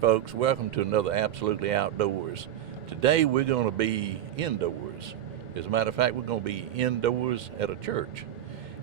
folks, welcome to another Absolutely Outdoors. Today we're going to be indoors. As a matter of fact, we're going to be indoors at a church.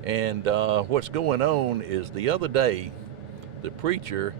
And what's going on is the other day, the preacher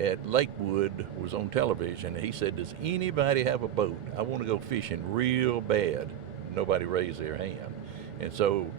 at Lakewood was on television. He said, does anybody have a boat? I want to go fishing real bad. Nobody raised their hand. And so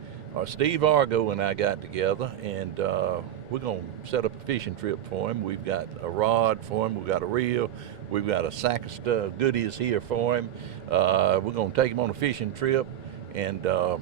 Steve Argo and I got together, and we're going to set up a fishing trip for him. We've got a rod for him. We've got a reel. We've got a sack of stuff, goodies here for him. We're going to take him on a fishing trip, and we're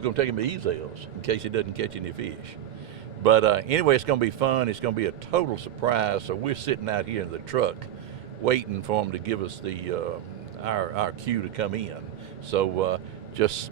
going to take him to Ezell's in case he doesn't catch any fish. But anyway, it's going to be fun. It's going to be a total surprise. So we're sitting out here in the truck waiting for him to give us the our cue to come in. So just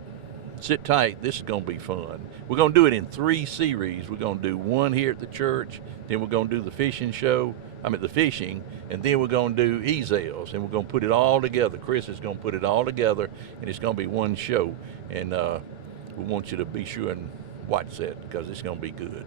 sit tight. This is going to be fun. We're going to do it in 3 series. We're going to do one here at the church, then we're going to do the fishing show, the fishing, and then we're going to do Ezell's, and we're going to put it all together. Chris is going to put it all together, and it's going to be one show. And we want you to be sure and watch that because it's going to be good.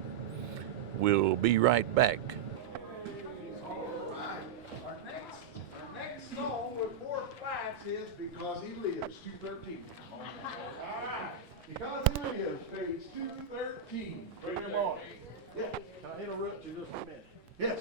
We'll be right back. All right. Our next song with more claps is Because He Lives, 213. All right. Because He Lives, page 213. Bring him on. Yeah. Can I interrupt you just a minute? Yes.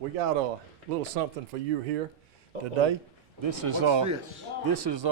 We got a little something for you here today. This is What's this? This is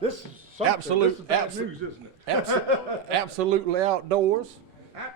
This is something. Absolute- This is bad absolute- news, isn't it? Absolutely Outdoors.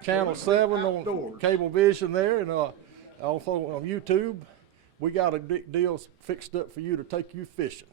Channel 7 on Outdoors. Cablevision there, and also on YouTube. We got a deal fixed up for you to take you fishing.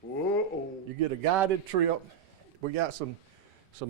Whoa. You get a guided trip. We got some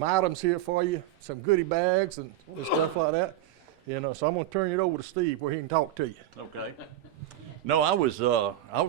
items here for you, some goodie bags and stuff like that. So I'm gonna turn it over to Steve where he can talk to you. Okay. No, I was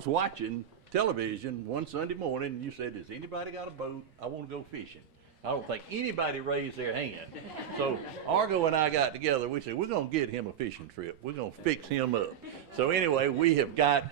watching television one Sunday morning, and you said, "Does anybody got a boat? I want to go fishing." I don't think anybody raised their hand. So Argo and I got together. We said, we're going to get him a fishing trip. We're going to fix him up. So anyway, we've got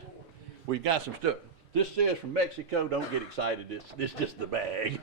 some stuff. This says from Mexico. Don't get excited. This just the bag.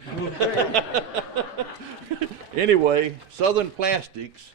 Anyway, Southern Plastics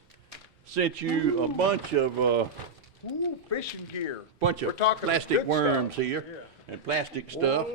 sent you a bunch of Ooh, fishing gear. We're talking plastic good worms stuff. here and plastic stuff.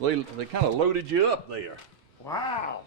Whoa. They kind of loaded you up there. Wow.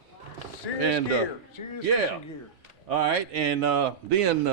Serious And, gear. Serious yeah. fishing gear. All right, and then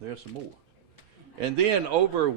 there's some more. And then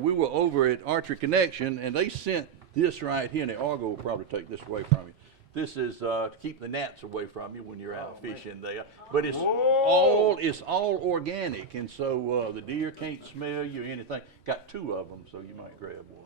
we were over at Archery Connection, and they sent this right here, and the Argo will probably take this away from you. This is to keep the gnats away from you when you're out fishing there. But it's all organic, and so the deer can't smell you or anything. Got 2 of them, so you might grab one.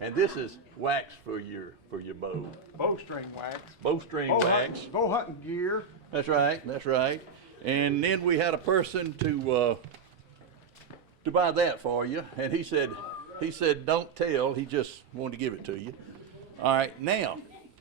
And this is wax for your bow. Bowstring wax. Bowstring wax. Bow hunting gear. That's right. And then we had a person to buy that for you, and he said don't tell. He just wanted to give it to you. All right, now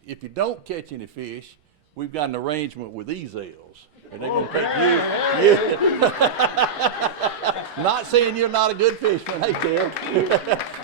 if you don't catch any fish, we've got an arrangement with Ezell's, and they're gonna take you. Yeah. Not saying you're not a good fisherman, hey Ted.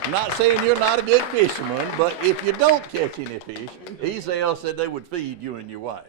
Not saying you're not a good fisherman, but if you don't catch any fish, Ezell said they would feed you and your wife.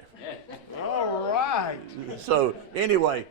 All right. So anyway,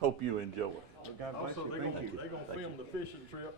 hope you enjoy. God bless Also, you. Thank you. they're gonna film the fishing trip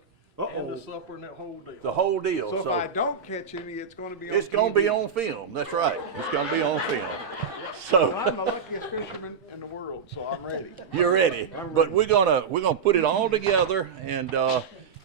and the supper and that whole deal. The whole deal. So if I don't catch any, it's going to be on it's going to be TV. on film. That's right. It's going to be on film. Well, So I'm the luckiest fisherman in the world, so I'm ready. you're ready. But we're gonna put it all together, and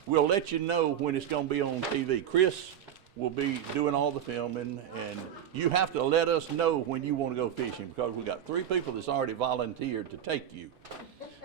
we'll let you know when it's going to be on TV. Chris will be doing all the filming, and you have to let us know when you want to go fishing because we got 3 people that's already volunteered to take you.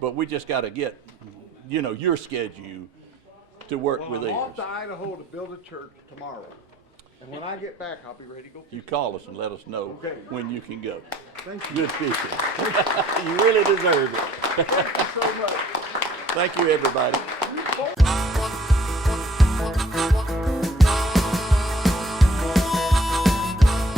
But we just got to get, your schedule to work Well, with I'm off theirs. to Idaho to build a church tomorrow. And when I get back, I'll be ready to go. You call us and let us know Okay. when you can go. Thank you. Good fishing. You really deserve it. Thank you so much. Thank you, everybody.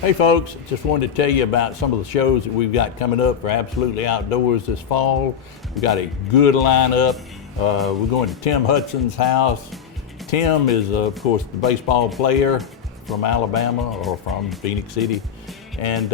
Hey folks, just wanted to tell you about some of the shows that we've got coming up for Absolutely Outdoors this fall. We've got a good lineup. We're going to Tim Hudson's house. Tim is, of course, the baseball player from Alabama or from Phoenix City. And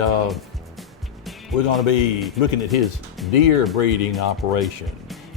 we're going to be looking at his deer breeding operation.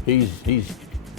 He's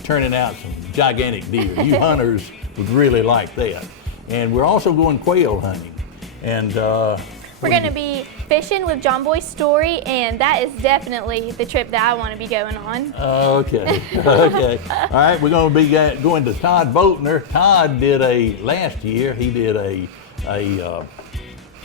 turning out some gigantic deer. You hunters would really like that. And we're also going quail hunting. And we're going to be fishing with John Boy's Story, and that is definitely the trip that I want to be going on. Okay, okay. All right, we're going to be going to Todd Boatner. Todd did last year, he did a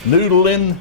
noodling,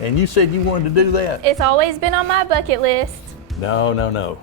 and you said you wanted to do that? It's always been on my bucket list. No, no, no.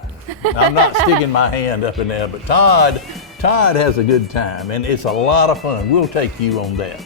I'm not sticking my hand up in there, but Todd has a good time, and it's a lot of fun. We'll take you on that.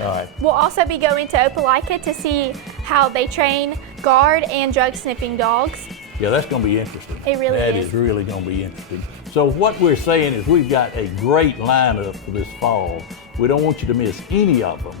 All right. We'll also be going to Opelika to see how they train guard and drug sniffing dogs. Yeah, that's going to be interesting. It really is. That is really going to be interesting. So what we're saying is we've got a great lineup for this fall. We don't want you to miss any of them,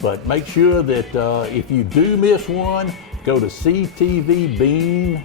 but make sure that if you do miss one, go to CTV Beam,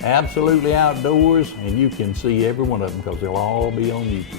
Absolutely Outdoors, and you can see every one of them because they'll all be on YouTube.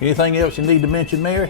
Anything else you need to mention, Mary?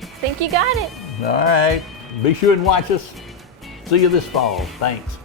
I think you got it. All right. Be sure and watch us. See you this fall. Thanks.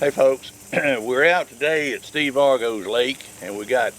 Hey folks, we're out today at Steve Argo's lake, and we got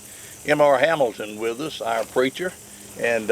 M.R. Hamilton with us, our preacher. And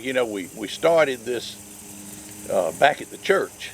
you know, we started this back at the church.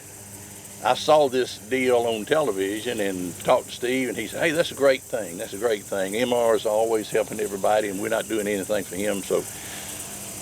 I saw this deal on television and talked to Steve, and he said, hey, that's a great thing. That's a great thing. MR is always helping everybody, and we're not doing anything for him. So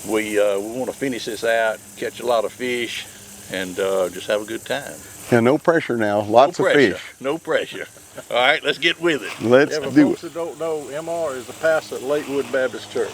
we want to finish this out, catch a lot of fish, and just have a good time. Yeah, no pressure now. Lots of fish. No pressure. All right, let's get with it. Let's Yeah, for do folks it. that don't know, MR is the pastor at Lakewood Baptist Church.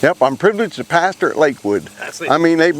Yep, I'm privileged to pastor at Lakewood. That's it. I mean, they've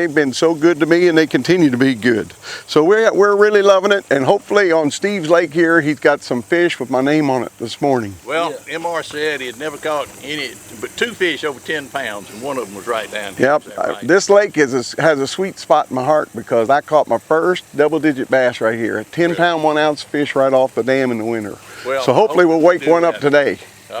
been so good to me, and they continue to be good. So we're really loving it, and hopefully on Steve's lake here, he's got some fish with my name on it this morning. Well, MR said he had never caught any, but 2 fish over 10 pounds, and one of them was right down here. Yep, Is that right? this lake has a sweet spot in my heart because I caught my first double-digit bass right here. A 10-pound, 1-ounce fish right off the dam in the winter. Well, So hopefully we'll wake one up today. I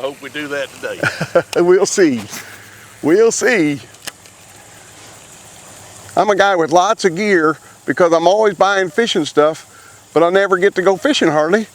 hope we do that today. We'll see. We'll see. I'm a guy with lots of gear because I'm always buying fishing stuff, but I never get to go fishing hardly.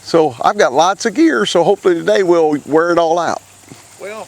So I've got lots of gear, so hopefully today we'll wear it all out. Well,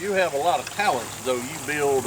you have a lot of talents, though. You build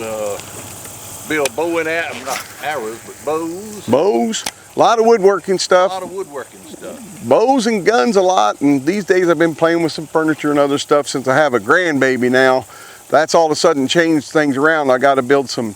bow and not arrows, but bows. Bows, a lot of woodworking A stuff. lot of woodworking stuff. Bows and guns a lot, and these days I've been playing with some furniture and other stuff since I have a grandbaby now. That's all of a sudden changed things around. I got to build some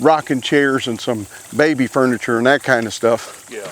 rocking chairs and some baby furniture and that kind of stuff. Yeah.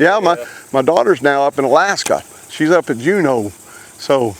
Yeah, my daughter's now up in Alaska. She's up at Juneau. So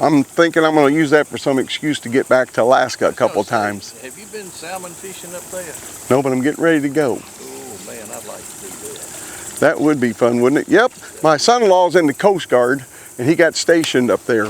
I'm thinking I'm going to use that for some excuse to get back to Alaska a couple times. Have you been salmon fishing up there? No, but I'm getting ready to go. Oh man, I'd like to do that. That would be fun, wouldn't it? Yep, my son-in-law's in the Coast Guard and he got stationed up there.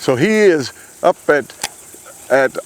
So he is up at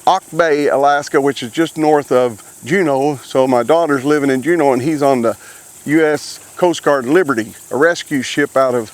Auk Bay, Alaska, which is just north of Juneau. So my daughter's living in Juneau, and he's on the U.S. Coast Guard Liberty, a rescue ship out of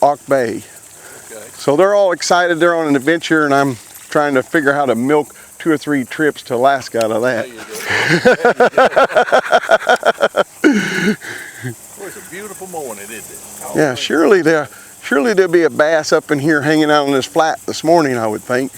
Auk Bay. Okay. So they're all excited. They're on an adventure, and I'm trying to figure out how to milk 2 or 3 trips to Alaska out of that. There you go. Well, it's a beautiful morning, isn't it? Oh, Yeah, man. surely there'll be a bass up in here hanging out on this flat this morning, I would think.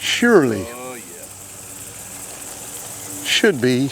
Surely. Oh yeah. Should be.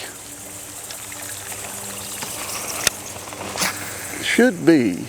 Should be.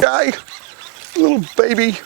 Guy, little baby.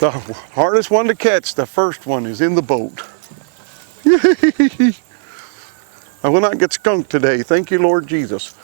The hardest one to catch, the first one, is in the boat. I will not get skunked today. Thank you, Lord Jesus.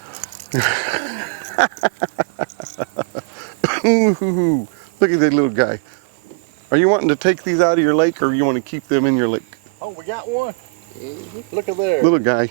Ooh, look at that little guy. Are you wanting to take these out of your lake, or you want to keep them in your lake? Oh, we got one. Look at there. Little guy.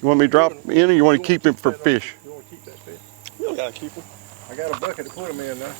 You want me to drop him in, or you want to keep him for fish? You want to keep that fish? You gotta keep him. I got a bucket to put him in now.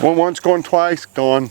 Going once, going twice, gone.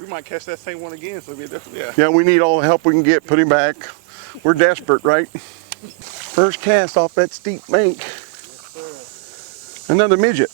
We might catch that same one again, so we definitely, yeah. Yeah, we need all the help we can get. Put him back. We're desperate, right? First cast off that steep bank. Another midget.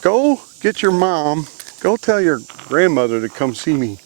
Go get your mom. Go tell your grandmother to come see me.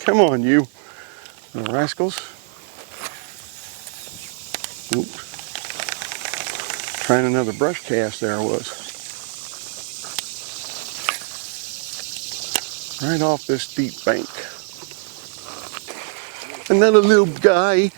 Come on, you little rascals. Oops. Trying another brush cast there I was. Right off this steep bank. Another little guy.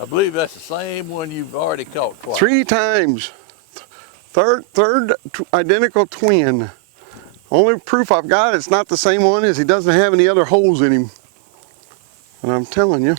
I believe that's the same one you've already caught twice. 3 times. Third identical twin. Only proof I've got it's not the same one is he doesn't have any other holes in him. And I'm telling you,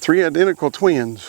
3 identical twins.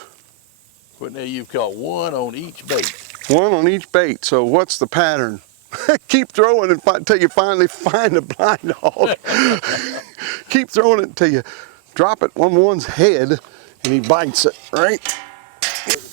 But now you've caught one on each bait. One on each bait. So what's the pattern? Keep throwing it until you finally find a blind hog. Keep throwing it until you drop it on one's head and he bites it, right?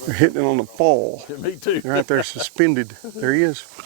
You're hitting it on the fall. Me too. You're right there suspended. There he is. Oh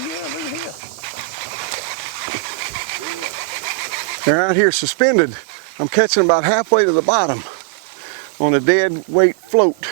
yeah, look at him. They're out here suspended. I'm catching about halfway to the bottom on a dead weight float.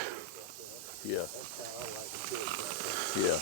Yeah. Yeah.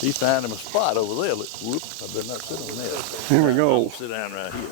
He's finding him a spot over there. Look, whoop, I better not sit on that. There we go. I'll sit down right here.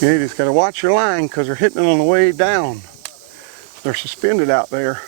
You just got to watch your line because they're hitting it on the way down. They're suspended out there.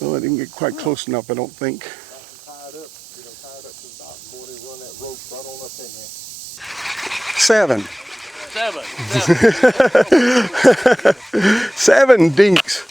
Well, I didn't get quite close enough, I don't think. 7. 7. 7 dinks.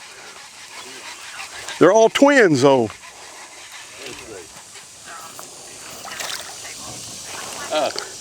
They're all twins, though.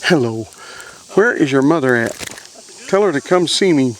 Hello. Where is your mother at? Tell her to come see me.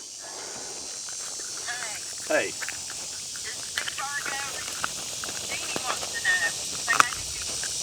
Hey.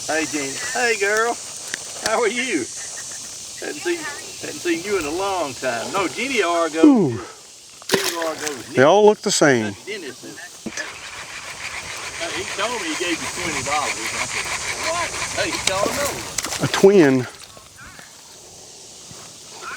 Hey, Jeannie. Hey, girl. How are you? Hadn't seen you in a long time. No, Jeannie Argo. Ooh. Jeannie Argo's They all look the same. Dennis. He told me he gave you $20. I said, what? Hey, he called another one. A twin.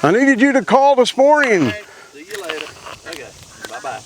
I needed you to call this morning. Hey, see you later. Okay, bye-bye.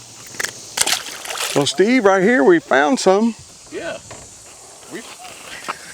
Well, Steve, right here we found some. Yeah.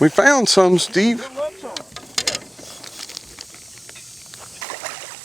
We found some, Steve.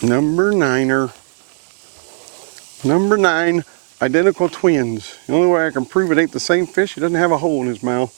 Number 9er. Number 9, identical twins. The only way I can prove it ain't the same fish, he doesn't have a hole in his mouth.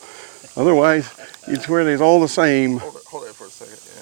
Otherwise, you'd swear they's all the same. Hold it for a second, yeah.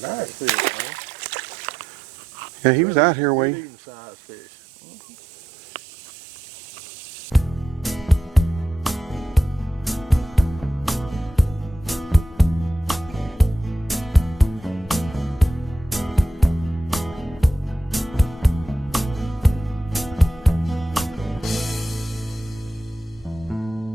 Nice fish, man. Yeah, he was out here way. Medium sized fish.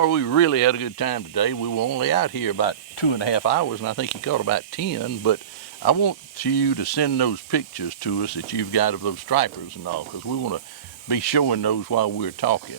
We really had a good time today. We were only out here about 2.5 hours, and I think you caught about 10. But I want you to send those pictures to us that you've got of those stripers and all, because we want to be showing those while we're talking.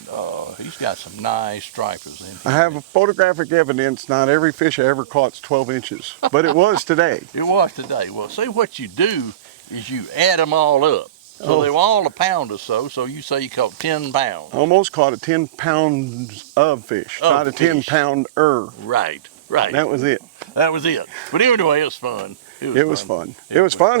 He's got some nice stripers in I here. have photographic evidence. Not every fish I ever caught's 12 inches, but it was today. It was today. Well, see, what you do is you add them all up. So they were all a pound or so. So you say you caught 10 pounds. Almost caught a 10 pounds of fish, Of not a 10 fish. pounder. Right, right. That was it. That was it. But anyway, it was fun. It was fun. It was fun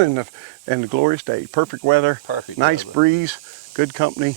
and the glorious day. Perfect weather, Perfect nice weather. breeze, good company,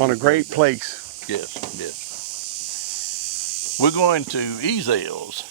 on a great place. Yes, yes. We're going to Ezel's,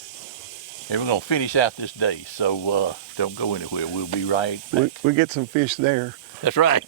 and we're going to finish out this day. So don't go anywhere. We'll be right back. We get some fish there. That's right.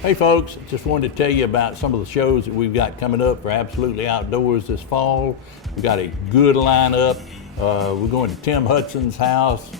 Hey folks, just wanted to tell you about some of the shows that we've got coming up for Absolutely Outdoors this fall. We've got a good lineup. We're going to Tim Hudson's house.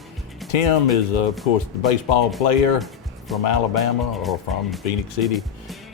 Tim is, of course, the baseball player from Alabama or from Phoenix City.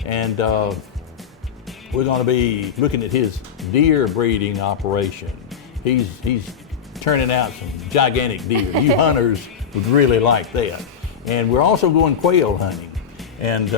And we're going to be looking at his deer breeding operation. He's turning out some gigantic deer. You hunters would really like that. And we're also going quail hunting. And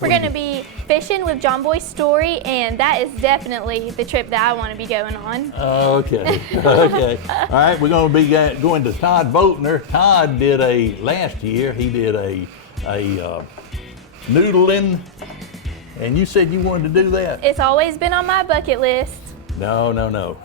We're going to be fishing with John Boy Story, and that is definitely the trip that I want to be going on. Okay, okay. All right, we're going to be going to Todd Boatner. Todd did last year, he did a noodling, and you said you wanted to do that? It's always been on my bucket list. No, no, no.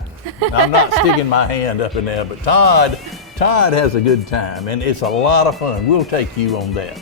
I'm not sticking my hand up in there, but Todd has a good time, and it's a lot of fun. We'll take you on that.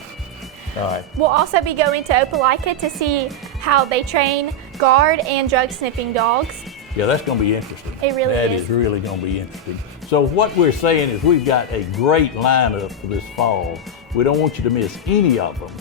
All right. We'll also be going to Opelika to see how they train guard and drug sniffing dogs. Yeah, that's going to be interesting. It really That is. is really going to be interesting. So what we're saying is we've got a great lineup for this fall. We don't want you to miss any of them.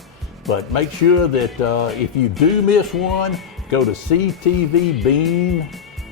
But make sure that if you do miss one, go to CTV Beam,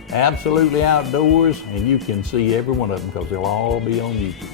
Absolutely Outdoors, and you can see every one of them because they'll all be on YouTube.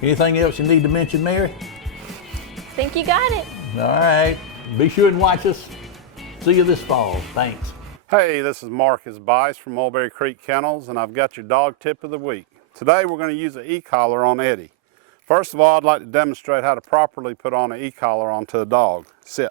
Anything else you need to mention, Mary? I think you got it. All right. Be sure and watch us. See you this fall. Thanks. Hey, this is Marcus Bice from Mulberry Creek Kennels, and I've got your dog tip of the week. Today we're going to use an e-collar on Eddie. First of all, I'd like to demonstrate how to properly put on an e-collar onto a dog. Sit.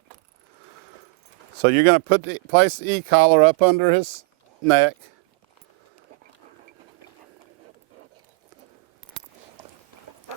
So you're going to place the e-collar up under his neck.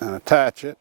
And attach it.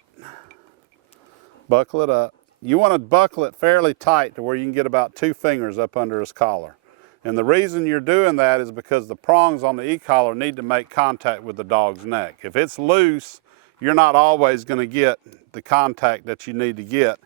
Buckle it up. You want to buckle it fairly tight to where you can get about 2 fingers up under his collar. And the reason you're doing that is because the prongs on the e-collar need to make contact with the dog's neck. If it's loose, you're not always going to get the contact that you need to get,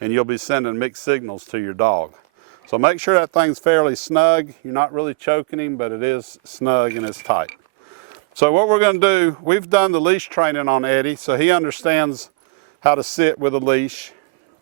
and you'll be sending mixed signals to your dog. So make sure that thing's fairly snug. You're not really choking him, but it is snug and it's tight. So what we're going to do, we've done the leash training on Eddie, so he understands how to sit with a leash,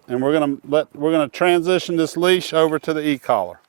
and we're going to transition this leash over to the e-collar.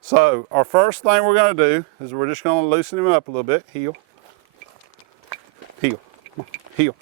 So our first thing we're going to do is we're just going to loosen him up a little bit. Heel, heel, heel,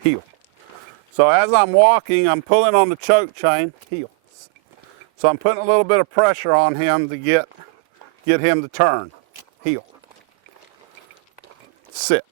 heel. So as I'm walking, I'm pulling on the choke chain, heel. So I'm putting a little bit of pressure on him to get him to turn. Heel, sit.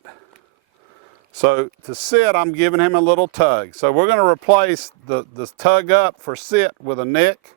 So to sit, I'm giving him a little tug. So we're going to replace the tug up for sit with a nick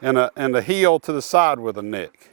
and a heel to the side with a nick.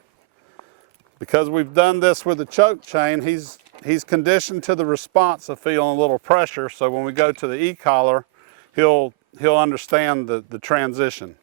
Because we've done this with the choke chain, he's conditioned to the response of feeling a little pressure. So when we go to the e-collar, he'll understand the transition.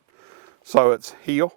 So it's heel.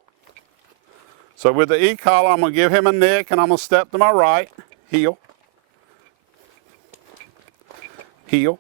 So with the e-collar, I'm going to give him a nick and I'm going to step to my right, heel, heel,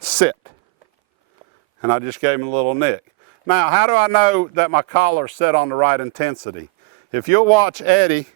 sit. And I just gave him a little nick. Now, how do I know that my collar's set on the right intensity? If you'll watch Eddie,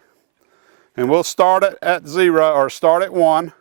and we'll start it at 0 or start at 1,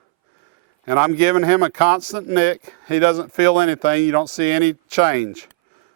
and I'm giving him a constant nick. He doesn't feel anything. You don't see any change.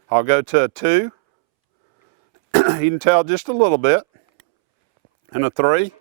I'll go to a 2. You can tell just a little bit. And a 3.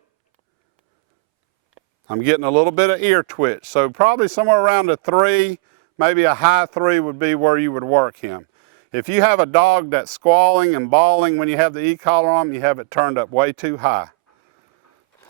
I'm getting a little bit of ear twitch. So probably somewhere around a 3, maybe a high 3 would be where you would work him. If you have a dog that's squalling and bawling when you have the e-collar on, you have it turned up way too high.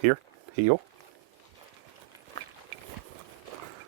Here, heel.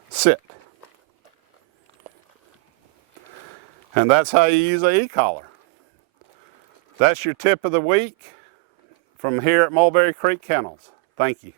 Sit. And that's how you use an e-collar. That's your tip of the week from here at Mulberry Creek Kennels. Thank you.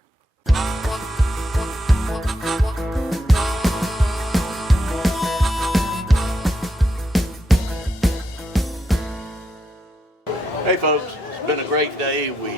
Hey folks, it's been a great day. We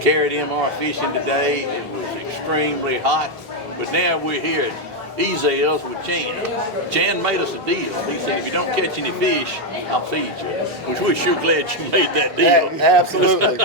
carried MR fishing today. It was extremely hot, but now we're here at Ezel's with Chan. Chan made us a deal. He said, if you don't catch any fish, I'll feed you. Which we're sure glad you made that deal. Absolutely.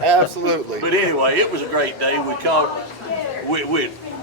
Absolutely. But anyway, it was a great day. We caught,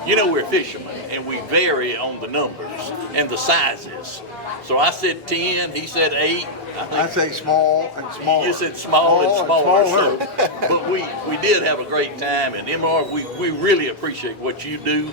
you know, we're fishermen, and we vary on the numbers and the sizes. So I said 10, he said 8. I say small and smaller. You said small and smaller. smaller. But we did have a great time, and MR, we really appreciate what you do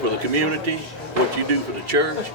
for the community, what you do for the church.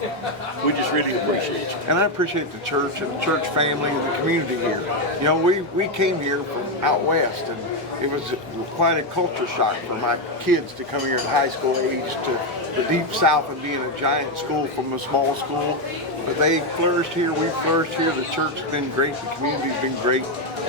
We just really appreciate you. And I appreciate the church and the church family and the community here. You know, we came here from out west, and it was quite a culture shock for my kids to come here at high school age to the deep south and be in a giant school from a small school. But they flourished here, we flourished here, the church has been great, the community's been great.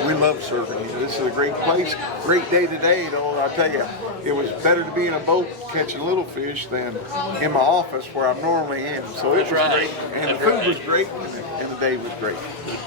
We love serving here. This is a great place, great day today, though. I tell you, it was better to be in a boat catching little fish than in my office where I normally am. So it was great, and the food was great, and the day was great.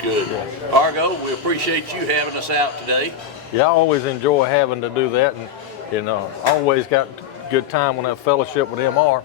Good. Argo, we appreciate you having us out today. Yeah, I always enjoy having to do that, and you know, always got a good time when I fellowship with MR,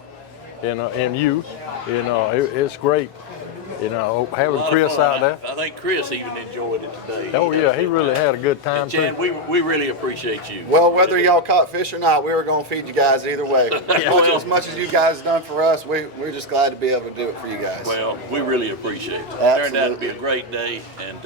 and you know, it's great. You know, having Chris out there. I think Chris even enjoyed it today. Oh yeah, he really had a good time too. Chan, we really appreciate you. Well, whether y'all caught fish or not, we were going to feed you guys either way. As much as you guys done for us, we're just glad to be able to do it for you guys. Well, we really appreciate it. It turned out to be a great day, and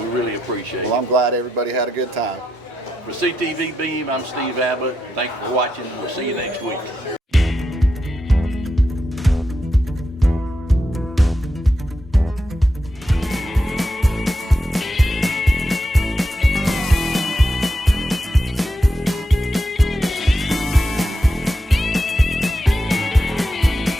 we really appreciate it. Well, I'm glad everybody had a good time. For CTV Beam, I'm Steve Abbott. Thank you for watching. We'll see you next week.